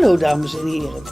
Hallo dames en heren.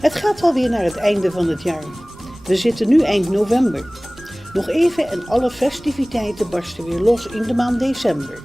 Het gaat alweer naar het einde van het jaar. We zitten nu eind november. Nog even en alle festiviteiten barsten weer los in de maand december.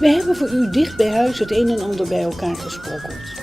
We hebben voor u dicht bij huis het een en ander bij elkaar gesprokkeld.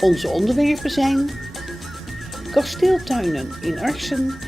Onze onderwerpen zijn kasteeltuinen in Arsen,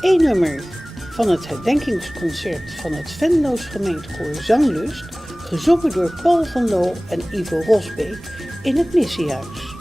één nummer van het herdenkingsconcert van het Venlo's gemeentekoor Zanglust, gezongen door Paul van Loo en Ivo Rosbeek in het Missiehuis.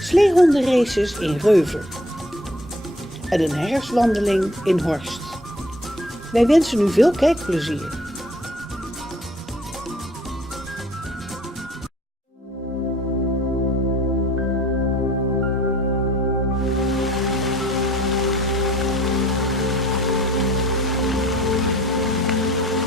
Sleehondenraces in Reuver en een herfstwandeling in Horst. Wij wensen u veel kijkplezier.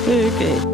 Oké.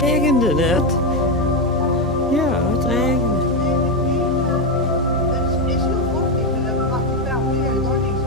Regende net? Ja, het regende. Het is heel vochtig en dan mag ik wel weer door niks.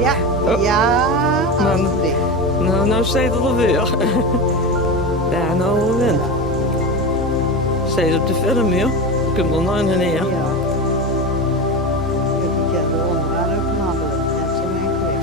Ja, ja, alsjeblieft. Nou staat het alweer. Ja, nou win. Staat op de film, joh. Komt er nog neer. Ja. Ik heb er onderaan ook knabbelen. Dat is mijn kwik.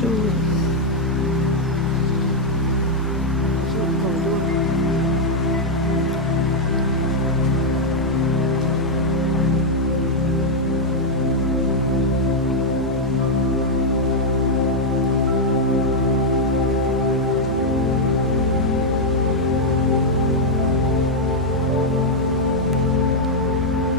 zo. Zo, kom door.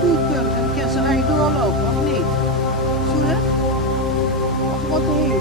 Goedkeurig, en kan ze eigenlijk doorlopen, of niet? Zie je? Of wat heen?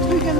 Terug en...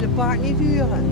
De paard niet huren.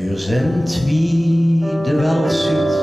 Für sind wie de Welt ziet,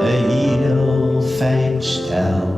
een heel fijn stijl.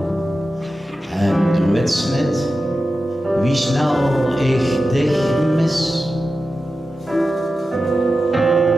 En du weet niet, wie snel ik dich mis.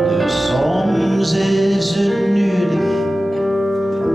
Dus soms is het nodig,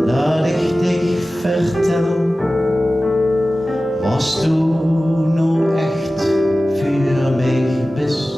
dat ik dich vertel. Was du nu echt für mich bist?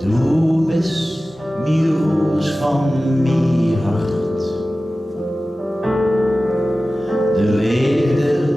Du bist mir roos van mijn hart, de liefde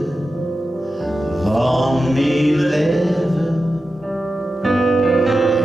van mijn leven.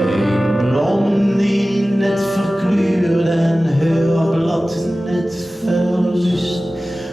Ik blom die net verkleurd en heurblad net verlust.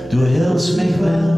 Du hilst mich wel,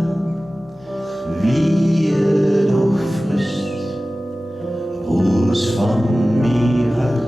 wie je nog frust, roos van mijn hart.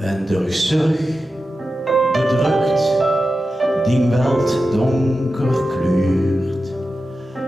En durch Zorg bedrukt, die Welt donker kleurt,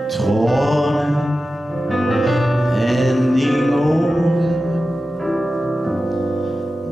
Tranen in die ogen,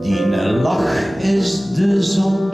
die lach is de zon,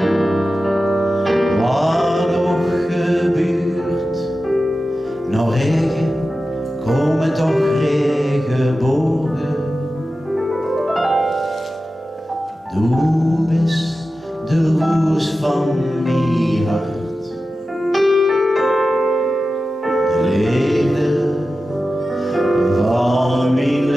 wat nog gebeurt. Nou regen, komen toch regenbogen. Du bist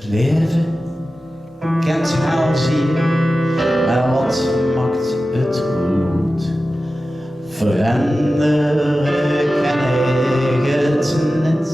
Het leven kent wel zeer, maar wat maakt het goed? Veranderen kan ik het net.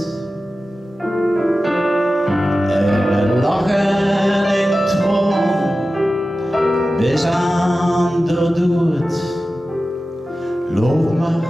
Er lachen en troon, bis aan de dood. Loop maar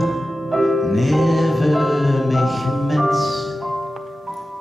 neven mich met,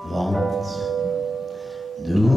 want du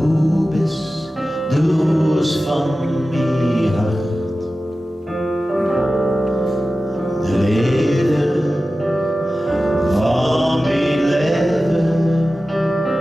bist dus van mijn hart. De reden van mijn leven,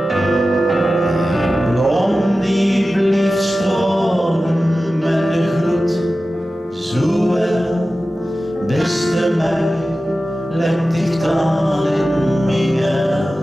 een blom die blieft stralen met de gloed. Zo wel, beste mij, leg dicht aan in mijn hel,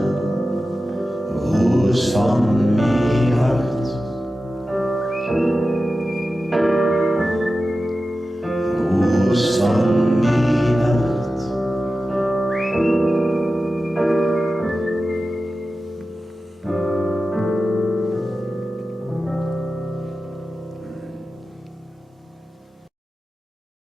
roos van mijn hart. Roos van mijn hart.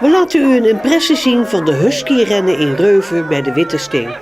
We laten u een impressie zien van de husky-rennen in Reuven bij de Witte Steen.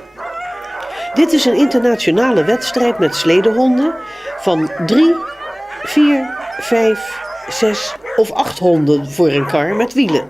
Dit is een internationale wedstrijd met sledehonden van 3, 4, 5, 6 of 8 honden voor een kar met wielen.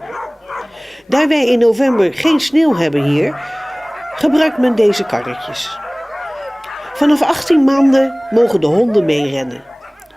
Daar wij in november geen sneeuw hebben hier, gebruikt men deze karretjes. Vanaf 18 maanden mogen de honden meerennen.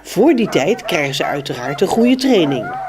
Voor die tijd krijgen ze uiteraard een goede training.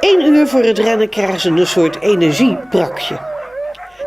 1 uur voor het rennen krijgen ze een soort energieprakje.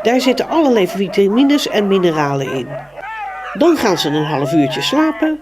Daar zitten allerlei vitamines en mineralen in. Dan gaan ze een half uurtje slapen,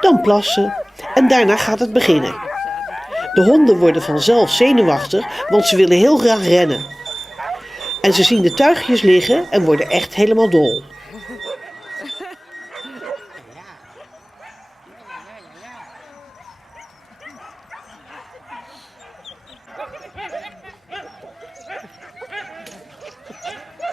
dan plassen en daarna gaat het beginnen. De honden worden vanzelf zenuwachtig, want ze willen heel graag rennen. En ze zien de tuigjes liggen en worden echt helemaal dol.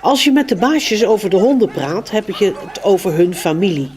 Als je met de baasjes over de honden praat, heb je het over hun familie.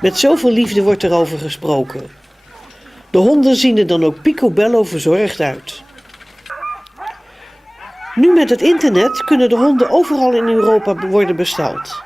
Met zoveel liefde wordt er over gesproken. De honden zien er dan ook picobello verzorgd uit. Nu met het internet kunnen de honden overal in Europa worden besteld.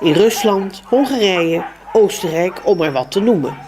In Rusland, Hongarije, Oostenrijk, om maar wat te noemen.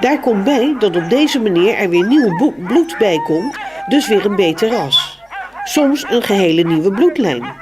Daar komt bij dat op deze manier er weer nieuw bloed bij komt, dus weer een beter ras. Soms een gehele nieuwe bloedlijn.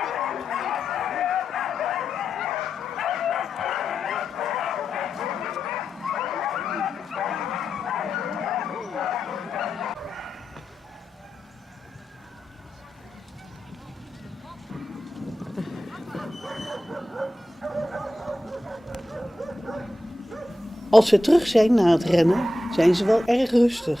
Als ze terug zijn na het rennen, zijn ze wel erg rustig.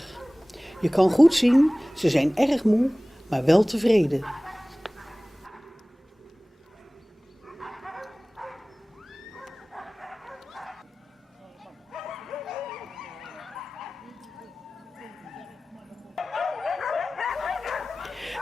Je kan goed zien, ze zijn erg moe, maar wel tevreden.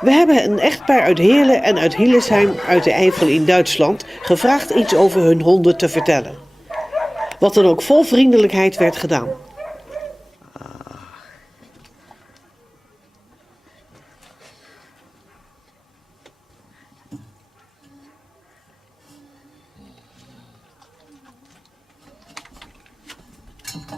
We hebben een echtpaar uit Heerlen en uit Hillesheim uit de Eifel in Duitsland gevraagd iets over hun honden te vertellen. Wat dan ook vol vriendelijkheid werd gedaan.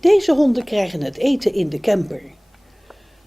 Deze honden krijgen het eten in de camper.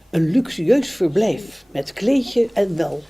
Een luxueus verblijf met kleedje en wel.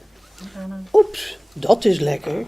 Oeps, dat is lekker.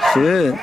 Schön.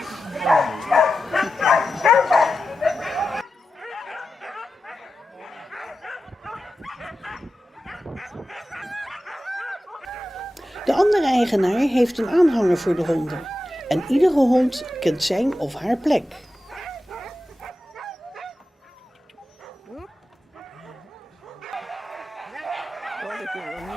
De andere eigenaar heeft een aanhanger voor de honden. En iedere hond kent zijn of haar plek.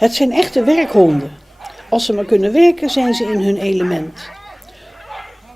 Het zijn echte werkhonden. Als ze maar kunnen werken, zijn ze in hun element.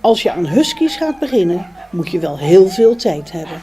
Als je aan huskies gaat beginnen, moet je wel heel veel tijd hebben.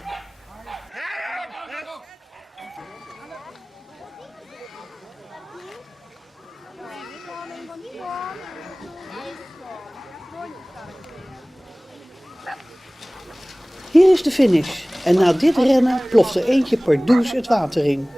Hier is de finish. En na dit rennen ploft er eentje pardoes het water in.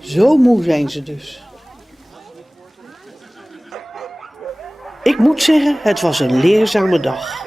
Zo moe zijn ze dus. Ik moet zeggen, het was een leerzame dag.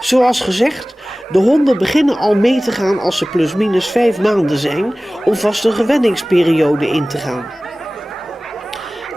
Zoals gezegd, de honden beginnen al mee te gaan als ze plusminus 5 maanden zijn, om vast een gewenningsperiode in te gaan.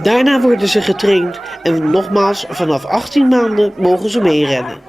Daarna worden ze getraind en nogmaals, vanaf 18 maanden mogen ze meerennen.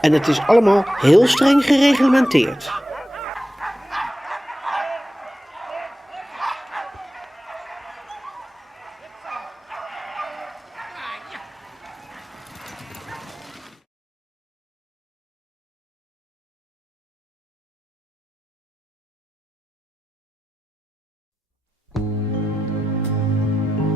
En het is allemaal heel streng gereglementeerd.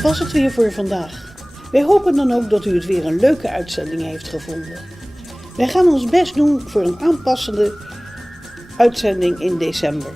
Dat was het weer voor vandaag. Wij hopen dan ook dat u het weer een leuke uitzending heeft gevonden. Wij gaan ons best doen voor een aanpassende uitzending in december.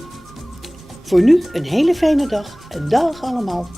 Voor nu een hele fijne dag en dag allemaal.